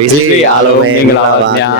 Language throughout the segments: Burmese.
race လေးအားလုံးမင်္ဂလာပါခင်ဗျာ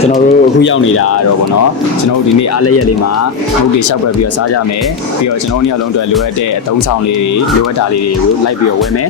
ကျွန်တော်တို့အခုရောက်နေတာတော့ဗောနော်ကျွန်တော်တို့ဒီနေ့အားလက်ရက်လေးမှာမုတ်တွေရှောက်ပွဲပြီးတော့စားကြမယ်ပြီးတော့ကျွန်တော်တို့နှစ်ယောက်လုံးအတွက်လိုအပ်တဲ့အသုံးဆောင်လေးတွေလိုအပ်တာလေးတွေကိုလိုက်ပြီးတော့ဝယ်မယ်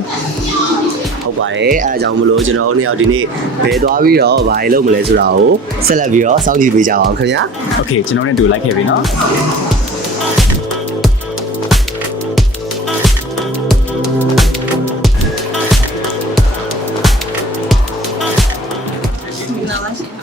ဟုတ်ပါတယ်အဲအကြောင်းမလို့ကျွန်တော်တို့နှစ်ယောက်ဒီနေ့ဘယ်သွားပြီးတော့ဘာလုပ်မလဲဆိုတာကိုဆက်လက်ပြီးတော့စောင့်ကြည့်ပေးကြအောင်ခင်ဗျာโอเคကျွန်တော်နဲ့တူလိုက်ခဲ့ပြီနော်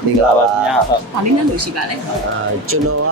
မင်္ဂလာပါခင်ဗျာဟုတ်။ဘာလေးနဲ့လို့ရှိပါလဲ။ကျွန်တော်က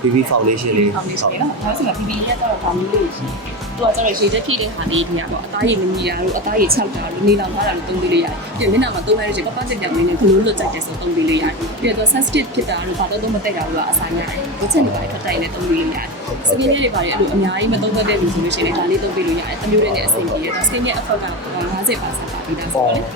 PP Foundation လေးဟုတ်တယ်။ဒါဆိုတော့ PP လေးကတော့ဘာမျိုးလေးရှိ။သူကကျတော့ရေတက်ထိတဲ့ဟာလေးတွေကတော့အသားရည်မညီတာတို့အသားရည်ခြောက်တာတို့နေလောင်ထားတာတို့သုံးပေးလို့ရတယ်။ပြီးမျက်နှာမှာသုံးရတဲ့ပပချက်ပြောင်းလေးနဲ့ဂလိုးလွတ်ကြိုက်တဲ့ဆိုသုံးပေးလို့ရတယ်။ပြီးတော့ sensitive ဖြစ်တာတို့ဘာတော့မတက်တာတို့ကအဆိုင်ရတယ်။ဒီချက်တွေပါခက်တိုက်နဲ့သုံးပေးလို့ရတယ်။ skin လေးတွေပါလေအဲ့လိုအများကြီးမသုံးတတ်တဲ့လူဆိုလို့ရှိရင်ဒါလေးသုံးပေးလို့ရတယ်။တမျိုးလေးနဲ့အဆင်ပြေတယ်။ skin ရဲ့ effect က50%ပါပြီးသားဆိုတော့လေ။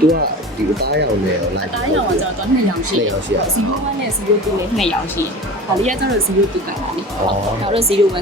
သူကဒီအသားရောင်နဲ့လိုက်အသားရောင်ကကျတော့2ရောင်ရှိတယ်0.1နဲ့0.2နဲ့2ရောင်ရှိတယ်။ဒါလေးကကျတော့0.2ကပါလေ။ဟုတ်။ဒါတော့0.1 0.1က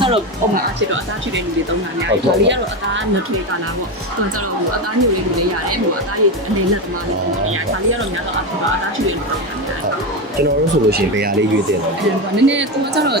ကျတော့ပုံမှန်အဖြစ်တော့အသားဖြစ်တဲ့လူတွေသုံးတာများတယ်။ဒါလေးကတော့အသား natural ကလာပေါ့။သူကကျတော့အသားညိုလေးတွေလည်းရတယ်။အသားရည်အနေနဲ့သမားလေးတွေလည်းရတယ်။ဒါလေးကတော့များတော့အဖြစ်တော့အသားဖြစ်တဲ့လူတွေသုံးတာများတယ်။ကျွန်တော်တို့ဆိုလို့ရှိရင်ဘယ်ဟာလေးရွေးတင်လဲ။နည်းနည်းသူကကျတော့ဒါ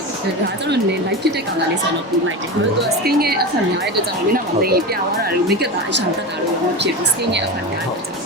ကျတော့နေ light ဖြစ်တဲ့ကောင်လေးဆိုတော့ပူလိုက်တယ်။သူက skin ရဲ့အဖက်များတဲ့အတွက်ကြောင့်မျက်နှာမှာလေးပြသွားတာတွေ make up သားအရှောင်တက်တာတွေမဖြစ်ဘူး skin ရဲ့အဖက်များတဲ့အတွက်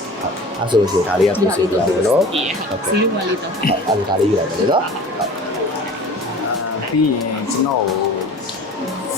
အဲ့ဆိုလို့ဒါလေးကပို့စီပြပါတော့0.1လေးတော့အဲ့ဒါလေးယူလိုက်ပါလေနော်ပြီးရင်ကျွန်တော်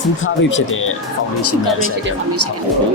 ဖူးကားပေးဖြစ်တဲ့ foundation နဲ့ဆက်တဲ့ foundation ကိုဒီ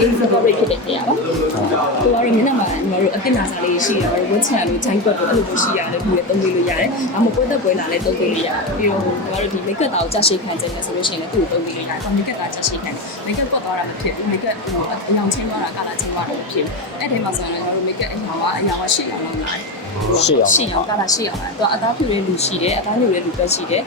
လိုစကောက်ဖြစ်တဲ့တရားပါသူကတော့မျက်နှာမှာကျွန်တော်တို့အတင်နာစာလေးရှိတယ်ဝတ်ချန်လို့ဂျိုင်းကွက်တို့အဲ့လိုမျိုးရှိရတယ်ပြီးရသုံးပေးလို့ရတယ်ဒါမှမဟုတ်ပွဲသက်ပွဲလာလဲသုံးပေးလို့ရတယ်ပြီးတော့ကျွန်တော်တို့ဒီ make up တာကိုကြာရှည်ခံခြင်းလဲဆိုလို့ရှိရင်လည်းသူ့ကိုသုံးပေးလို့ရတယ် make up တာကြာရှည်ခံတယ် make up ကွက်သွားတာမဖြစ်ဘူး make up ဟိုအရောင်ချင်းသွားတာကာလာချင်းသွားတာမဖြစ်ဘူးအဲ့ဒီမှာဆိုရင်ကျွန်တော်တို့ make up အရောင်ကအရောင်က8ရောင်လောက်လာတယ်8ရောင်ကာလာ8ရောင်လာတော့အသားဖြူတဲ့လူရှိတယ်အသားညိုတဲ့လူပဲရှိတယ်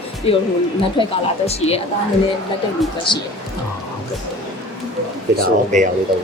ပြီးတော့ဟိုလက်ထွက်ကာလာတက်ရှိတယ်အသားနည်းနည်းလက်တဲ့လူပဲရှိတယ်ဟုတ်ကဲ့ဒါတော့ဘယ်အောင်လေးတော့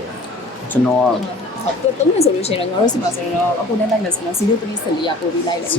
ကျွန်တော်ဟုတ်တော့3ဆိုလို့ရှိရင်တော့ညီမတို့စီမှာဆိုရင်တော့အခုနဲ့လိုက်မယ်ဆိုတော့0.3ရပို့ပြီးလိုက်တယ်0.3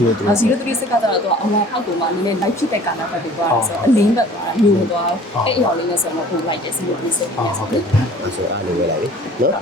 ကတော့အဝါဖောက်ပုံမှာနည်းနည်း light ဖြစ်တဲ့ကာလာဘက်တွေသွားတာဆိုတော့အလင်းဘက်သွားတာမျိုးသွားအဲ့အရောင်လေးနဲ့ဆိုတော့ပို့လိုက်တယ်0.3ဆိုတော့အဲ့ဆိုအားလေးပဲလိုက်နော်ဒါ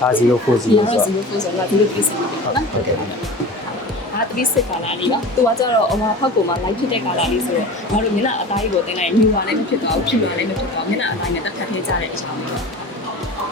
0.40ဆိုတော့0.40ဆိုတော့0.3နော်ဟုတ်ကဲ့အားတတိစစ်ကာလာလေးပါသူကကျတော့အဝါဖောက်ပုံမှာ light ဖြစ်တဲ့ကာလာလေးဆိုတော့ငါတို့မျက်နှာအသားကြီးကိုတင်လိုက်ညူပါလည်းမဖြစ်တော့ဘူးဖြစ်ပါလည်းမဖြစ်တော့မျက်နှာအသားနဲ့တက်ခတ်ထဲကြတဲ့အချောင်းလေး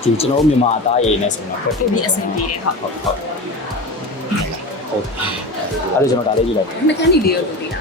ဒီကျွန်တော်မြန်မာအသားရည်နဲ့ဆိုတော့ပြည့်အဆင်ပြေတယ်ဟုတ်အဲ့ဒါကျွန်တော်ဒါလေးကြည့်လိုက်မကန်ဒီလေးရောလုပ်ပြီးတာ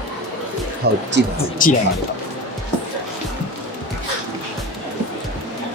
ဟုတ်ကြည့်လိုက်ပါလေ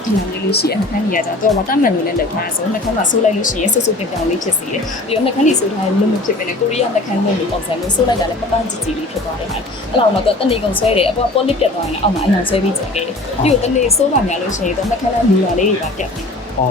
ဒီလိုလေးရှိအခန်းကြီးကကြတော့ဝတ်တမန်လို့လည်းလက်ထားဆိုနှခမ်းမှာဆိုးလိုက်လို့ရှိရင်ဆွတ်ဆွတ်ပြောင်လေးဖြစ်စေတယ်ပြီးတော့နှခမ်းကြီးဆိုထားလုံးမဖြစ်ပဲနဲ့ကိုရီးယားနှခမ်းလုံးလို့ပုံစံမျိုးဆိုးလိုက်တာလည်းပပန်းကြည်ကြည်လေးဖြစ်သွားတယ်ဟာအဲ့လောက်တော့တနေ့ကုန်ဆွဲတယ်အပေါ်ပေါ်လစ်ပြတ်သွားရင်အောက်မှာအယောင်ဆွဲပြီးကြတယ်ပြီးတော့တနေ့ဆိုးပါများလို့ရှိရင်တော့နှခမ်းလည်းမူလာလေးတွေပါပြတ်တယ်อ๋อ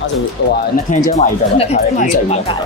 အဲ့ဆိုဟိုဟာနှခမ်းကျမ်းမာကြီးတက်တာခါလေးစိတ်ပြီးတော့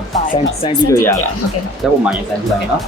စမ်းကြည့်လို့ရလားလက်ပုံမှန်ရင်စမ်းကြည့်လိုက်နော်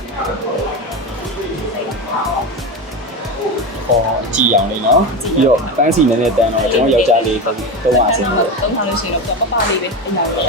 အကြည့်အောင်လေးနော်ပြီးတော့ပန်းစီနည်းနည်းတန်းတော့ကျွန်တော်ယောက်ျားလေးသုံးပါအဆင်ပြေသုံးထားလို့ရှိရင်တော့ပပလေးပဲအရောင်လေးအ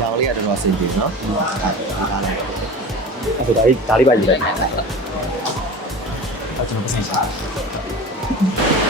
ရောင်လေးကတော်တော်အဆင်ပြေနော်အဲ့ဒါလေးပါယူလိုက်ဟုတ်ကျွန်တော်ပတ်စံချာ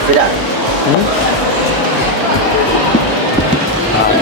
ပြကြ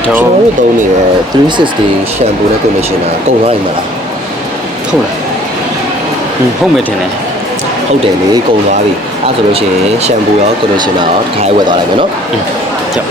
ကျွန်တော်တို့သုံးနေတဲ့360 shampoo နဲ့ conditioner ကုန်သွားပြီမလားဟုတ်လားဟုတ်မယ်ထင်တယ်ဟုတ်တယ်လေကုန်သွားပြီအဲ့ဆိုလို့ရှိရင် shampoo ရော conditioner ရောတစ်ခါဝယ်သွားလိုက်မယ်နော်ကြောက်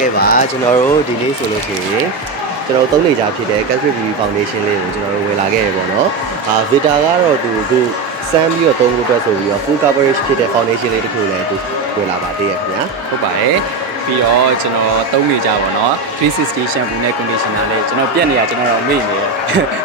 ကဲပါကျွန်တော်တို့ဒီနေ့ဆိုလို့ရှိရင်ကျွန်တော်သုံးနေကြဖြစ်တဲ့ Cascade Beauty Foundation လေးကိုကျွန်တော်တို့ဝယ်လာခဲ့ရပေါ့နော်Vita ကတော့သူစမ်းပြီးတော့သုံးဖို့အတွက်ဆိုပြီးတော့ full coverage ဖြစ်တဲ့ foundation လေးတစ်ခုလည်းသူဝယ်လာပါသေးရဲ့ခင်ဗျာဟုတ်ပါတယ်ပြီးတော့ကျွန်တော်သုံးနေကြပါတော့360 shampoo နဲ့ conditioner လေးကျွန်တော်ပြက်နေရကျွန်တော်မေ့နေ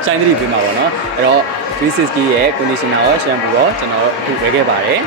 ရှိုင်းသတိပေးမှာပေါ့နော်အဲ့တော့360ရဲ့ conditioner ရော shampoo ရောကျွန်တော်အခုဝယ်ခဲ့ပါတယ်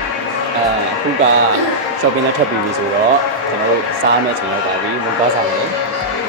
အခုက shopping နဲ့ထွက်ပြီးပြီဆိုတော့ကျွန်တော်တို့စားမယ်ချိန်ရောက်ပါပြီဝင်သွားစားမယ်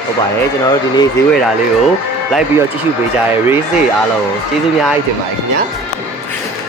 ဟုတ်ပါတယ်ကျွန်တော်တို့ဒီနေ့ဈေးဝယ်တာလေးကိုလိုက်ပြီးတော့ကြည့်ရှုပေးကြတဲ့ race အားလုံးကိုကျေးဇူးများကြီးတင်ပါတယ်ခင်ဗျာ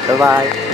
bye bye